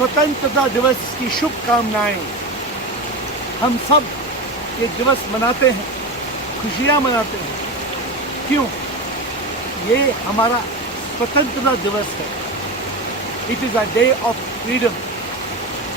स्वतंत्रता दिवस की शुभकामनाएं। हम सब ये दिवस मनाते हैं, खुशियां मनाते हैं। क्यों? ये हमारा स्वतंत्रता दिवस है। It is a day of freedom,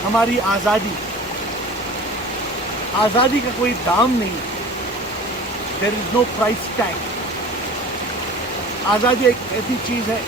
हमारी आज़ादी। आज़ादी का कोई दाम नहीं, there is no price tag. आज़ादी एक ऐसी चीज है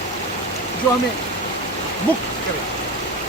जो हमें मुक्त करे,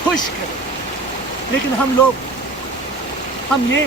खुश करे। लेकिन हम ये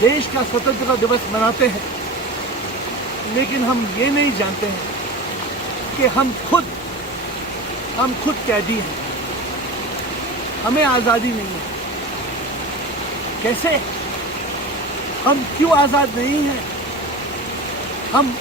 देश का स्वतंत्रता दिवस मनाते हैं, लेकिन हम ये नहीं जानते हैं कि हम खुद कैदी हैं। हमें आज़ादी नहीं है। कैसे? हम क्यों आज़ाद नहीं हैं? हम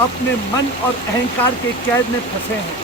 अपने मन और अहंकार के कैद में फंसे हैं।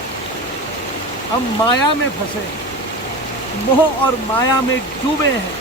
हम माया में फंसे हैं, मोह और माया में डूबे हैं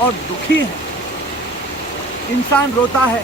और दुखी हैं। इंसान रोता है,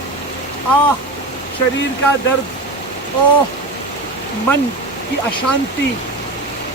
आह शरीर का दर्द, ओह मन की अशांति,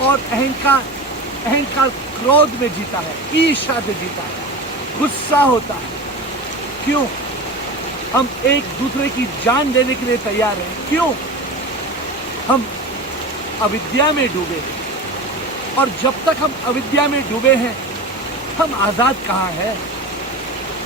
और अहंकार क्रोध में जीता है, ईर्ष्या से जीता है, गुस्सा होता है। क्यों? हम एक दूसरे की जान देने के लिए तैयार हैं। क्यों? हम अविद्या में डूबे हैं। और जब तक हम अविद्या में डूबे हैं, हम आजाद कहाँ हैं?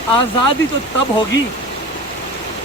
आजादी तो तब होगी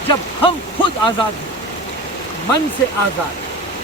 जब हम खुद आजाद हैं, मन से आजाद,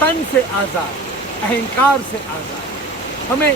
तन से आजाद, अहंकार से आजाद। हमें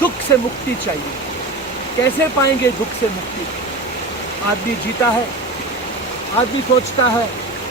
दुख से मुक्ति चाहिए। कैसे पाएंगे दुख से मुक्ति? आदमी जीता है, आदमी सोचता है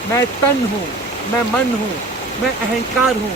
मैं तन हूं, मैं मन हूं, मैं अहंकार हूं।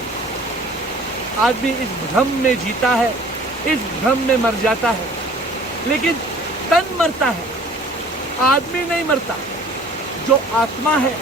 आदमी इस भ्रम में जीता है, इस भ्रम में मर जाता है। लेकिन तन मरता है, आदमी नहीं मरता। जो आत्मा है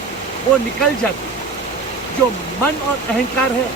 वो निकल जाती है। जो मन और अहंकार है,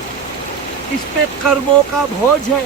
इस पे कर्मों का बोझ है।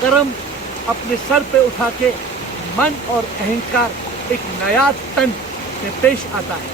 कर्म अपने सर पे उठा के मन और अहंकार एक नया तन से पेश आता है।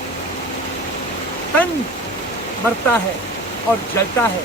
तन मरता है और जलता है,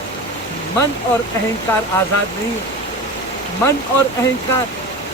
मन और अहंकार आजाद नहीं है। मन और अहंकार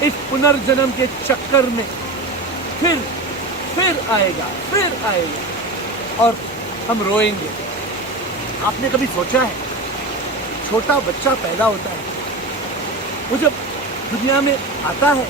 इस पुनर्जन्म के चक्कर में फिर आएगा और हम रोएंगे। आपने कभी सोचा है, छोटा बच्चा पैदा होता है, वो जब दुनिया में आता है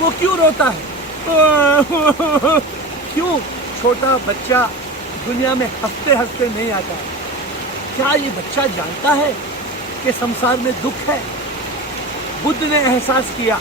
वो क्यों रोता है? क्यों छोटा बच्चा दुनिया में हंसते हंसते नहीं आता है? क्या ये बच्चा जानता है कि संसार में दुख है? बुद्ध ने एहसास किया,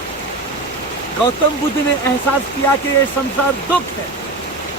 गौतम बुद्ध ने एहसास किया कि ये संसार दुख है।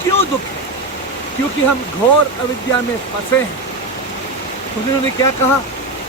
क्यों दुख है? क्योंकि हम घोर अविद्या में फंसे हैं। तो उन्होंने क्या कहा?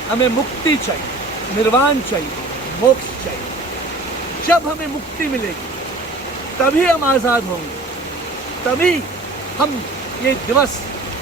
हमें मुक्ति चाहिए, निर्वाण चाहिए, मोक्ष चाहिए। जब हमें मुक्ति मिलेगी तभी हम आजाद होंगे। तभी हम ये दिवस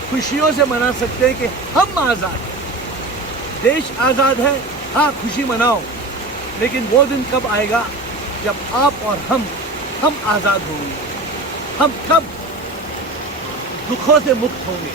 खुशियों से मना सकते हैं कि हम आजाद हैं। देश आजाद है, हाँ खुशी मनाओ। लेकिन वो दिन कब आएगा जब आप और हम आजाद होंगे? हम कब दुखों से मुक्त होंगे?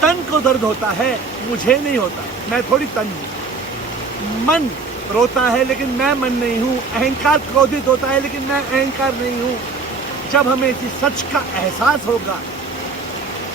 तन को दर्द होता है, मुझे नहीं होता, मैं थोड़ी तन हूं। मन रोता है लेकिन मैं मन नहीं हूं। अहंकार क्रोधित होता है लेकिन मैं अहंकार नहीं हूं। जब हमें इसी सच का एहसास होगा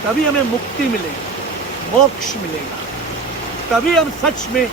तभी हमें मुक्ति मिलेगी, मोक्ष मिलेगा। तभी हम सच में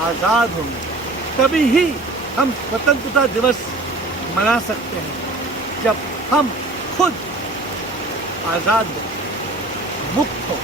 आजाद होंगे। तभी ही हम स्वतंत्रता दिवस मना सकते हैं जब हम खुद आजाद हो, मुक्त हो,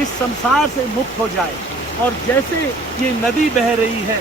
इस संसार से मुक्त हो जाए। और जैसे ये नदी बह रही है,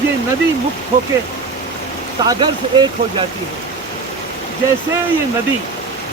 ये नदी मुक्त होके सागर से एक हो जाती है। जैसे ये नदी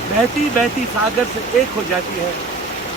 बहती बहती सागर से एक हो जाती है,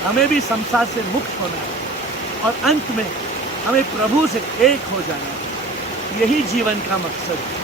हमें भी संसार से मुक्त होना है और अंत में हमें प्रभु से एक हो जाना है। यही जीवन का मकसद है।